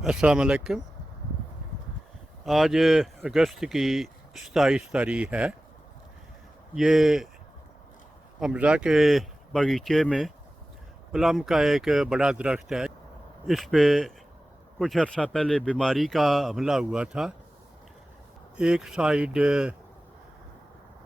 अस्सलाम वालेकुम। आज अगस्त की 27 तारीख है। ये हमज़ा के बगीचे में प्लम का एक बड़ा दरख्त है। इस पे कुछ अर्सा पहले बीमारी का हमला हुआ था। एक साइड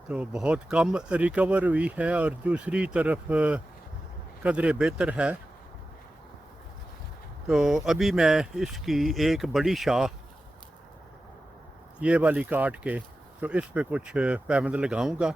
तो बहुत कम रिकवर हुई है और दूसरी तरफ कदरे बेहतर है। तो अभी मैं इसकी एक बड़ी शाख ये वाली काट के तो इस पे कुछ पैमंद लगाऊंगा।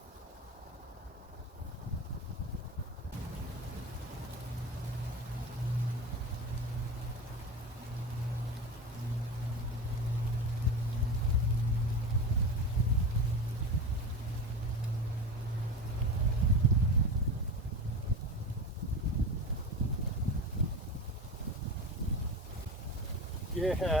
ये है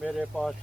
मेरे पास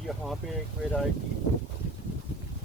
यहाँ पे एक वेराइटी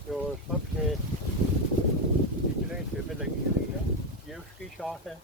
जो सबसे निचले हिस्से में लगी हुई है। ये उसकी शाख है।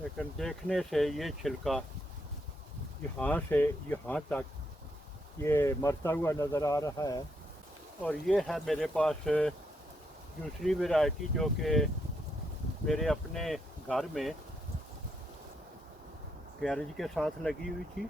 लेकिन देखने से ये छिलका यहाँ से यहाँ तक ये मरता हुआ नज़र आ रहा है। और ये है मेरे पास दूसरी वैरायटी जो कि मेरे अपने घर में गैरेज के साथ लगी हुई थी।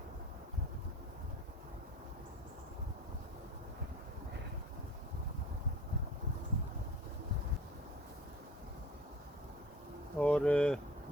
और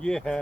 ये है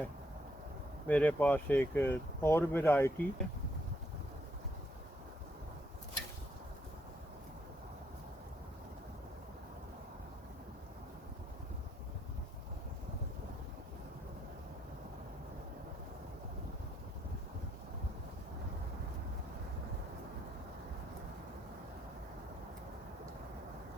मेरे पास एक और वैरायटी।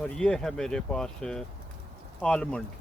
और ये है मेरे पास आलमंड।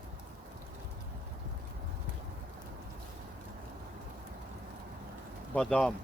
बादाम।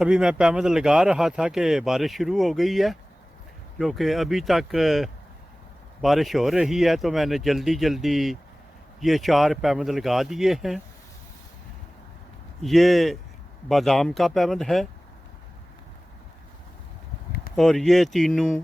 अभी मैं पैमद लगा रहा था कि बारिश शुरू हो गई है, क्योंकि अभी तक बारिश हो रही है, तो मैंने जल्दी जल्दी ये 4 पैमद लगा दिए हैं। ये बादाम का पैमद है और ये तीनों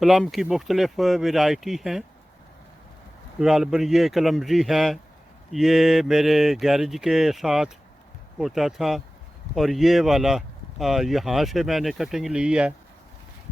प्लम की मुख्तलिफ वैरायटी हैं। गालबन ये कलमजी है, ये मेरे गैरेज के साथ होता था, और ये वाला यहाँ से मैंने कटिंग ली है।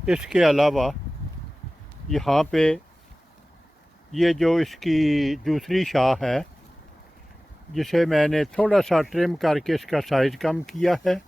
इसके अलावा यहाँ पे ये जो इसकी दूसरी शाख है, जिसे मैंने थोड़ा सा ट्रिम करके इसका साइज़ कम किया है,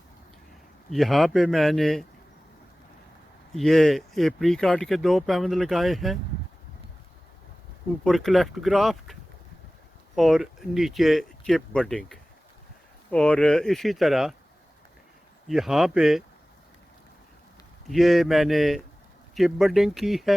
यहाँ पे मैंने ये एप्रीकॉट के 2 पैमद लगाए हैं, ऊपर क्लेफ्ट ग्राफ्ट और नीचे चिप बडिंग। और इसी तरह यहाँ पे ये मैंने चिप बडिंग की है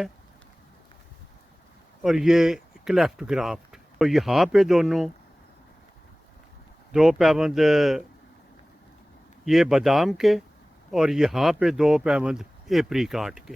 और ये क्लेफ्ट ग्राफ्ट। तो यहाँ पे दोनों 2 पैमद ये बादाम के और यहाँ पे 2 पैमद एप्रीकॉट के।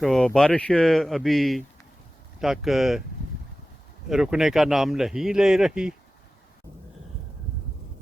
तो बारिश अभी तक रुकने का नाम नहीं ले रही।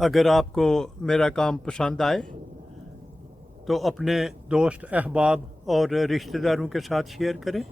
अगर आपको मेरा काम पसंद आए तो अपने दोस्त अहबाब और रिश्तेदारों के साथ शेयर करें।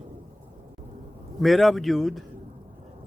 मेरा वजूद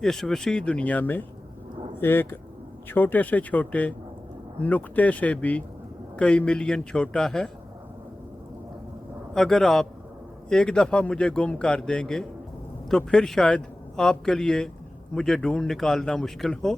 इस वसी दुनिया में एक छोटे से छोटे नुक्ते से भी कई मिलियन छोटा है। अगर आप एक दफ़ा मुझे गुम कर देंगे तो फिर शायद आपके लिए मुझे ढूंढ निकालना मुश्किल हो।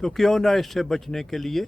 तो क्यों ना इससे बचने के लिए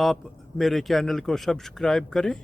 आप मेरे चैनल को सब्सक्राइब करें,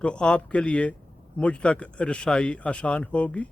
तो आपके लिए मुझ तक रसाई आसान होगी।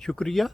शुक्रिया।